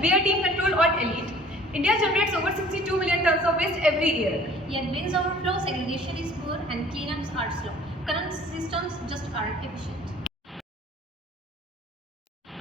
We are team control or elite. India generates over 62 million tons of waste every year. Yet waste overflow, segregation is poor and cleanups are slow. Current systems just aren't efficient.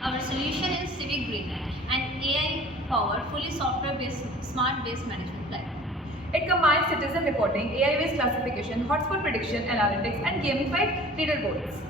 Our solution is Civic Green, an AI-powered, fully software-based, smart waste management platform. It combines citizen reporting, AI waste classification, hotspot prediction, analytics, and gamified leaderboards.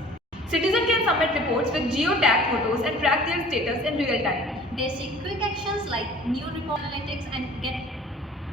Citizens can submit reports with geo-tagged photos and track their status in real time. They see quick actions like new report analytics and get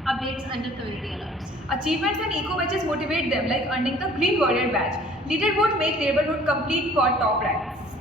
updates under community alerts. Achievements and eco-badges motivate them, like earning the Green Warrior badge. Leaderboards make neighborhood complete for top ranks.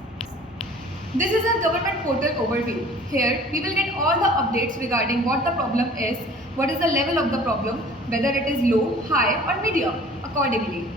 This is a government portal overview. Here, we will get all the updates regarding what the problem is, what is the level of the problem, whether it is low, high or medium, accordingly.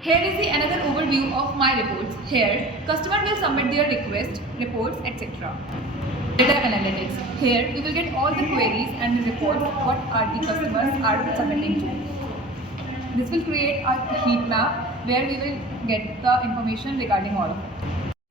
Here is the another overview of my reports. Here, customer will submit their request, reports, etc. Data analytics. Here, we will get all the queries and the reports what are the customers are submitting to. This will create a heat map where we will get the information regarding all.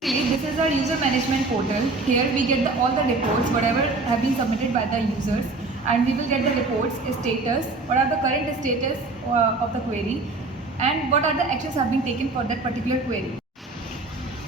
This is our user management portal. Here we get all the reports, whatever have been submitted by the users, and we will get the reports, status, what are the current status of the query, and what are the actions have been taken for that particular query.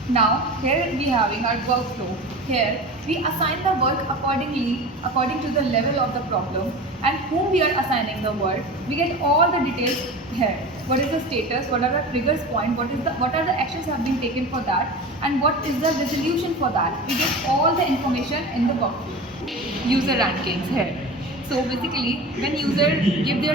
Now, here we having our workflow. Here, we assign the work according to the level of the problem and whom we are assigning the work. We get all the details here. What is the status? What are the triggers point? What are the actions have been taken for that? And what is the resolution for that? We get all the information in the workflow. User rankings here. So basically, when users give their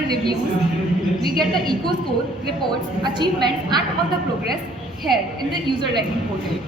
reviews, we get the eco score, reports, achievements, and all the progress here in the user ranking portal.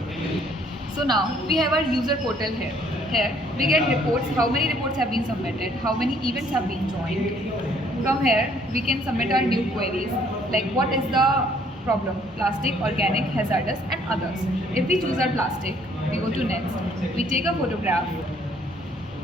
So now we have our user portal here. Here we get reports, how many reports have been submitted, how many events have been joined. From here we can submit our new queries like what is the problem, plastic, organic, hazardous and others. If we choose our plastic, we go to next, we take a photograph.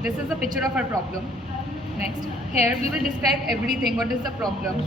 This is the picture of our problem. Next, here we will describe everything, what is the problem.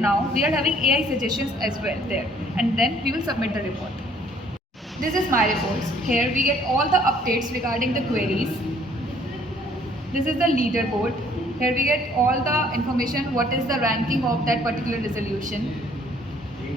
Now we are having AI suggestions as well there, and then we will submit the report. This is my reports. Here we get all the updates regarding the queries. This is the leaderboard. Here we get all the information, what is the ranking of that particular resolution.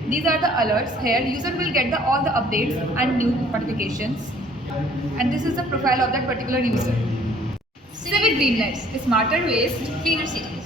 These are the alerts. Here user will get all the updates and new notifications. And this is the profile of that particular user. Civic Green Lights, smarter waste, Cleaner city.